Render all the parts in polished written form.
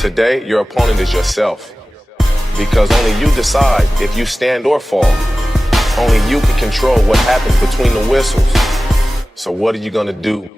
Today, your opponent is yourself. Because only you decide if you stand or fall. Only you can control what happens between the whistles. So what are you gonna do?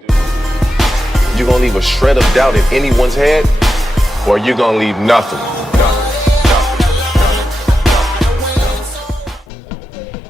You gonna leave a shred of doubt in anyone's head? Or you gonna leave nothing?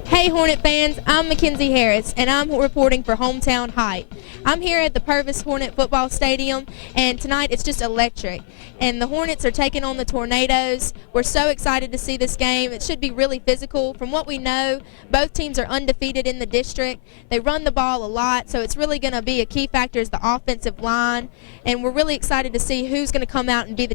Hey Hornet fans, I'm Mackenzie Harris and I'm reporting for Hometown Hype. I'm here at the Purvis Hornet Football Stadium and tonight it's just electric. And the Hornets are taking on the Tornadoes. We're so excited to see this game. It should be really physical. From what we know, both teams are undefeated in the district. They run the ball a lot, so it's really going to be a key factor is the offensive line. And we're really excited to see who's going to come out and be the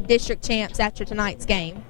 district champs after tonight's game.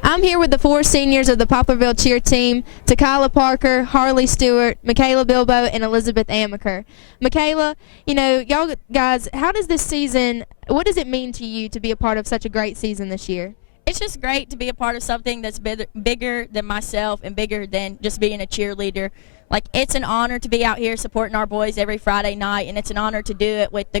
I'm here with the 4 seniors of the Poplarville cheer team, Takala Parker, Harley Stewart, Michaela Bilbo, and Elizabeth Amaker. Michaela, you know, y'all guys, how does this season, what does it mean to you to be a part of such a great season this year? It's just great to be a part of something that's bigger than myself and bigger than just being a cheerleader. Like, it's an honor to be out here supporting our boys every Friday night, and it's an honor to do it with the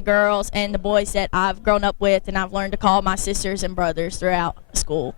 girls and the boys that I've grown up with and I've learned to call my sisters and brothers throughout school.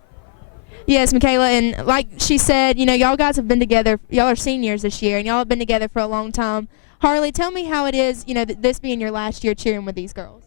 Yes, Michaela, and like she said, you know, y'all guys have been together, y'all are seniors this year, and y'all have been together for a long time. Harley, tell me how it is, you know, this being your last year cheering with these girls.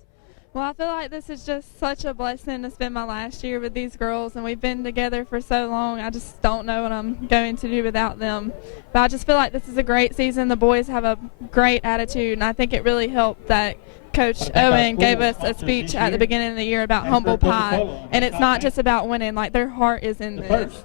Well, I feel like this is just such a blessing to spend my last year with these girls, and we've been together for so long. I just don't know what I'm going to do without them. But I just feel like this is a great season. The boys have a great attitude, and I think it really helped that Coach Owen gave us a speech at the beginning of the year about humble pie, and it's not just about winning. Like, their heart is in this.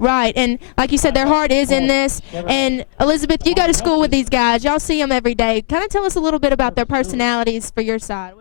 Right, and like you said, their heart is in this. And Elizabeth, you go to school with these guys. Y'all see them every day. Kind of tell us a little bit about their personalities for your side.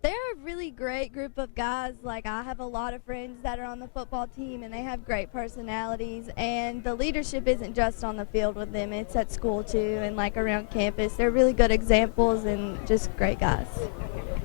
They're a really great group of guys. Like, I have a lot of friends that are on the football team, and they have great personalities. And the leadership isn't just on the field with them. It's at school, too, and, like, around campus. They're really good examples and just great guys.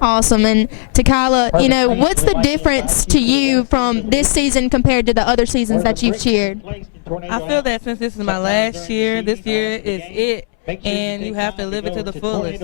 Awesome. And Takala, you know, what's the difference to you from this season compared to the other seasons that you've cheered? I feel that since this is my last year, this year is it, and you have to live it to the fullest.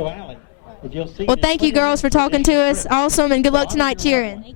Well, thank you, girls, for talking to us. Awesome, and good luck tonight cheering.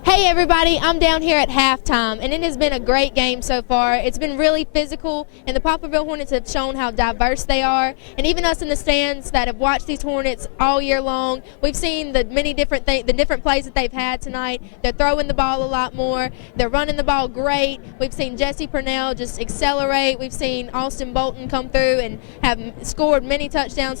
Hey everybody, I'm down here at halftime, and it has been a great game so far. It's been really physical, and the Poplarville Hornets have shown how diverse they are. And even us in the stands that have watched these Hornets all year long, we've seen the many different the different plays that they've had tonight. They're throwing the ball a lot more. They're running the ball great. We've seen Jesse Purnell just accelerate. We've seen Austin Bolton come through and have scored many touchdowns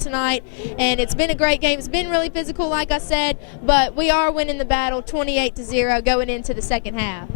tonight. And it's been a great game. It's been really physical, like I said, but we are winning the battle 28-0 going into the second half.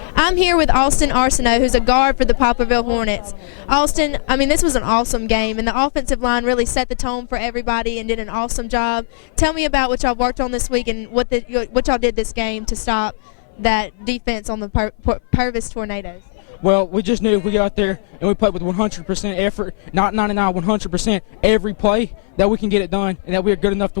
I'm here with Austin Arsenault, who's a guard for the Poplarville Hornets. Austin, I mean, this was an awesome game, and the offensive line really set the tone for everybody and did an awesome job. Tell me about what y'all worked on this week and what y'all did this game to stop that defense on the Purvis Tornadoes. Well, we just knew if we got out there and we played with 100% effort, not 99, 100% every play, that we can get it done and that we are good enough to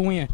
win.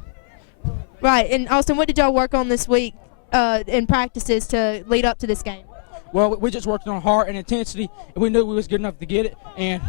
Right, and Austin, what did y'all work on this week in practices to lead up to this game? Well, we just worked on heart and intensity, and we knew we was good enough to get it, and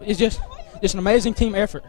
it's just an amazing team effort.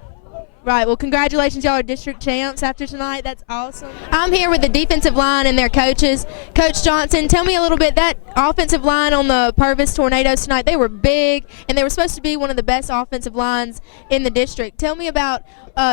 Right, well, congratulations, y'all are district champs after tonight. That's awesome. I'm here with the defensive line and their coaches. Coach Johnson, tell me a little bit, that offensive line on the Purvis Tornadoes tonight, they were big, and they were supposed to be one of the best offensive lines in the district. Tell me about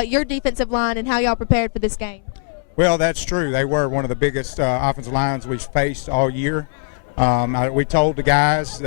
your defensive line and how y'all prepared for this game. Well, that's true. They were one of the biggest offensive lines we've faced all year. We told the guys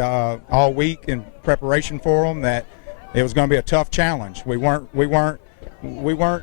all week in preparation for them that it was going to be a tough challenge. We weren't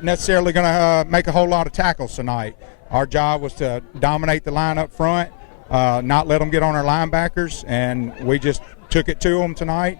necessarily going to make a whole lot of tackles tonight. Our job was to dominate the line up front, not let them get on our linebackers, and we just took it to them tonight.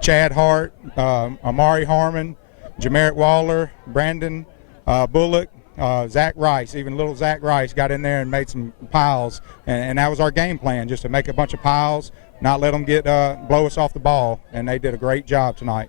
Chad Hart, Amari Harmon, Jamerick Waller, Brandon Bullock, Zach Rice, even little Zach Rice got in there and made some piles, and that was our game plan, just to make a bunch of piles, not let them get blow us off the ball, and they did a great job tonight.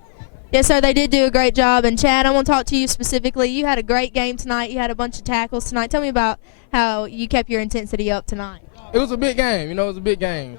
Yes, sir, they did do a great job. And, Chad, I want to talk to you specifically. You had a great game tonight. You had a bunch of tackles tonight. Tell me about how you kept your intensity up tonight. It was a big game. It was a big game.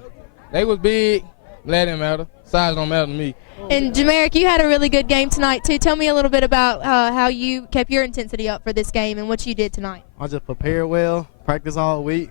They was big. That didn't matter. Size don't matter to me. And, Jamerick, you had a really good game tonight, too. Tell me a little bit about how you kept your intensity up for this game and what you did tonight. I just prepared well, practiced all week,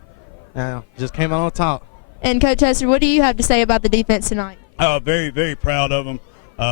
and just came out on top. And, Coach Hester, what do you have to say about the defense tonight? Very, very proud of them.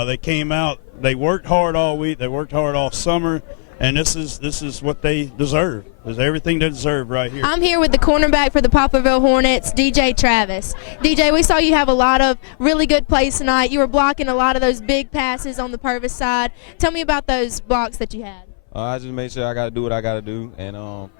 They came out. They worked hard all week. They worked hard all summer, and this is what they deserve. There's everything they deserve right here. I'm here with the cornerback for the Poplarville Hornets, DJ Travis. DJ, we saw you have a lot of really good plays tonight. You were blocking a lot of those big passes on the Purvis side. Tell me about those blocks that you had. I just made sure I got to do what I got to do and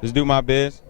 just do my best.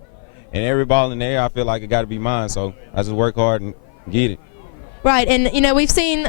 And every ball in the air, I feel like it got to be mine. So I just work hard and get it. Right, and, we've seen,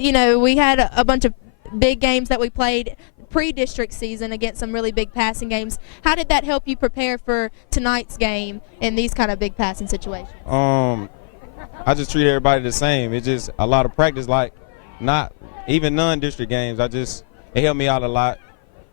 we had a bunch of big games that we played pre-district season against some really big passing games. How did that help you prepare for tonight's game in these kind of big passing situations? I just treat everybody the same. It's just a lot of practice, like not even non-district games. It helped me out a lot.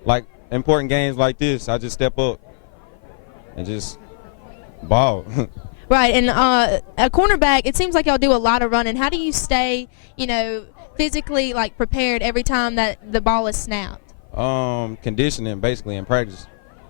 Like important games like this, I just step up and just ball. Right, and a cornerback, it seems like y'all do a lot of running. How do you stay, physically prepared every time that the ball is snapped? Conditioning, basically, in practice,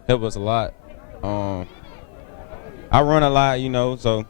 help us a lot. I run a lot, so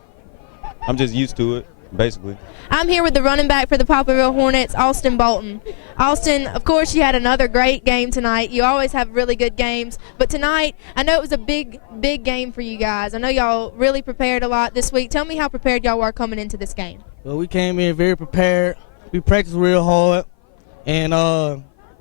I'm just used to it, basically. I'm here with the running back for the Poplarville Hornets, Austin Bolton. Austin, of course, you had another great game tonight. You always have really good games, but tonight, I know it was a big, big game for you guys. I know y'all really prepared a lot this week. Tell me how prepared y'all were coming into this game. Well, we came in very prepared. We practiced real hard and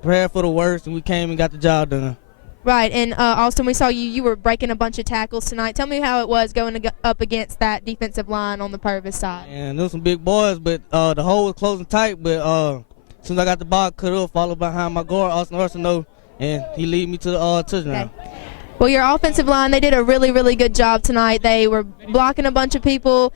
prepared for the worst, and we came and got the job done. Right, and Austin, we saw you were breaking a bunch of tackles tonight. Tell me how it was going up against that defensive line on the Purvis side. And there was some big boys, but the hole was closing tight. But as soon as I got the ball cut up, followed behind my guard, Austin Arsenault, and he lead me to the touchdown. Okay. Well, your offensive line, they did a really, really good job tonight. They were blocking a bunch of people.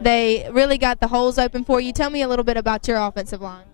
They really got the holes open for you. Tell me a little bit about your offensive line.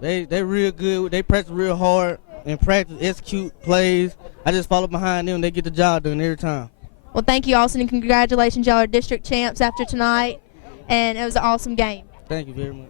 They real good. They practice real hard and practice, execute plays. I just follow behind them. They get the job done every time. Well, thank you, Austin, and congratulations. Y'all are district champs after tonight, and it was an awesome game. Thank you very much.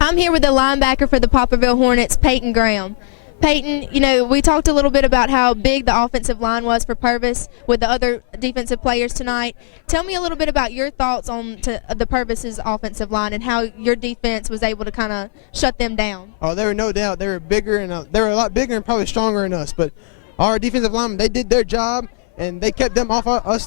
I'm here with the linebacker for the Poplarville Hornets, Peyton Graham. Peyton, we talked a little bit about how big the offensive line was for Purvis with the other defensive players tonight. Tell me a little bit about your thoughts on the Purvis's offensive line and how your defense was able to kind of shut them down. Oh, there were no doubt. They were bigger, and they were a lot bigger and probably stronger than us. But our defensive linemen, they did their job, and they kept them off us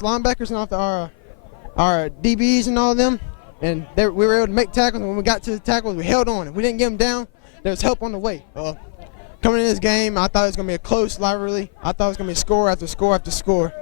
linebackers and off our DBs and all of them. And we were able to make tackles. And when we got to the tackles, we held on. If we didn't get them down, there was help on the way. Coming into this game, I thought it was going to be a close rivalry. I thought it was going to be score after score after score.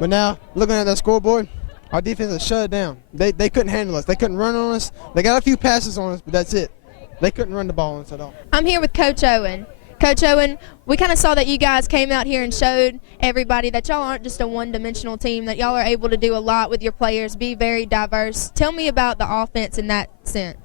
But now, looking at that scoreboard, our defense has shut it down. They couldn't handle us. They couldn't run on us. They got a few passes on us, but that's it. They couldn't run the ball on us at all. I'm here with Coach Owen. Coach Owen, we kind of saw that you guys came out here and showed everybody that y'all aren't just a one-dimensional team, that y'all are able to do a lot with your players, be very diverse. Tell me about the offense in that sense.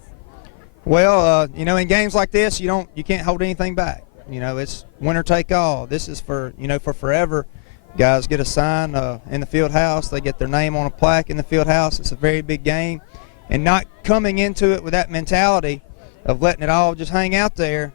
Well, you know, in games like this, you can't hold anything back. You know, it's winner take all. This is for forever. Guys get a sign in the field house. They get their name on a plaque in the field house. It's a very big game, and not coming into it with that mentality of letting it all just hang out there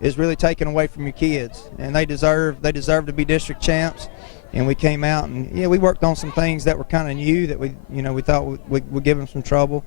is really taken away from your kids. And they deserve to be district champs. And we came out and we worked on some things that were kind of new that we thought would give them some trouble.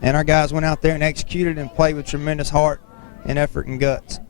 And our guys went out there and executed and played with tremendous heart and effort and guts.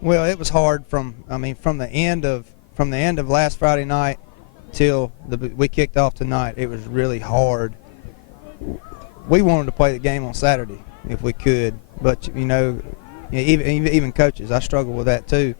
Well, it was hard from the end of last Friday night till we kicked off tonight. It was really hard. We wanted to play the game on Saturday if we could, but you know, even coaches, I struggled with that too.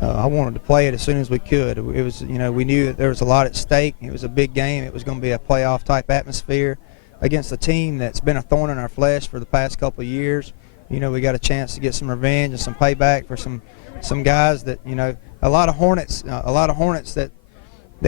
I wanted to play it as soon as we could. It was, you know, we knew that there was a lot at stake. It was a big game. It was going to be a playoff type atmosphere against a team that's been a thorn in our flesh for the past couple of years. You know, we got a chance to get some revenge and some payback for some guys that, you know, a lot of Hornets that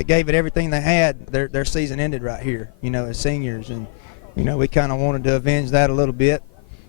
gave it everything they had. Their season ended right here, you know, as seniors, and you know, we kind of wanted to avenge that a little bit.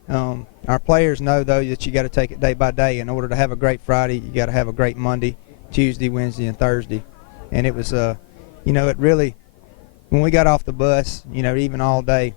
Our players know, though, that you got to take it day by day. In order to have a great Friday, you got to have a great Monday, Tuesday, Wednesday, and Thursday. And it was, you know, it really, when we got off the bus, you know, even all day,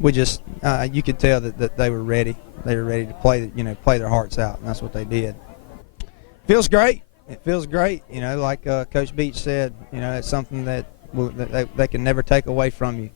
we just, you could tell that they were ready. They were ready to play, you know, play their hearts out, and that's what they did. Feels great. It feels great. You know, like Coach Beach said, you know, it's something that they can never take away from you.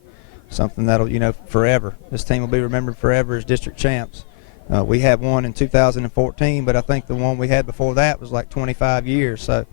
Something that'll, you know, forever. This team will be remembered forever as district champs. We had one in 2014, but I think the one we had before that was like 25 years. So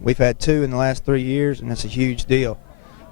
we've had two in the last 3 years, and that's a huge deal.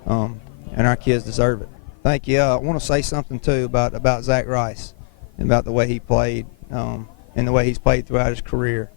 And our kids deserve it. Thank you. I want to say something too about Zach Rice and about the way he played and the way he's played throughout his career.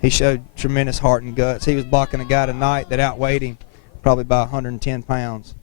He showed tremendous heart and guts. He was blocking a guy tonight that outweighed him probably by 110 pounds.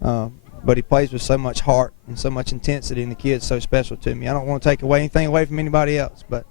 But he plays with so much heart and so much intensity, and the kid's so special to me. I don't want to take anything away from anybody else, but,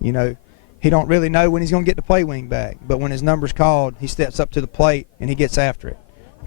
you know, he don't really know when he's going to get to play wing back. But when his number's called, he steps up to the plate, and he gets after it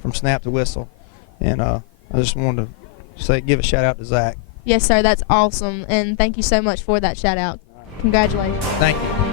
from snap to whistle. And I just wanted to give a shout-out to Zach. Yes, sir, that's awesome, and thank you so much for that shout-out. Congratulations. Thank you.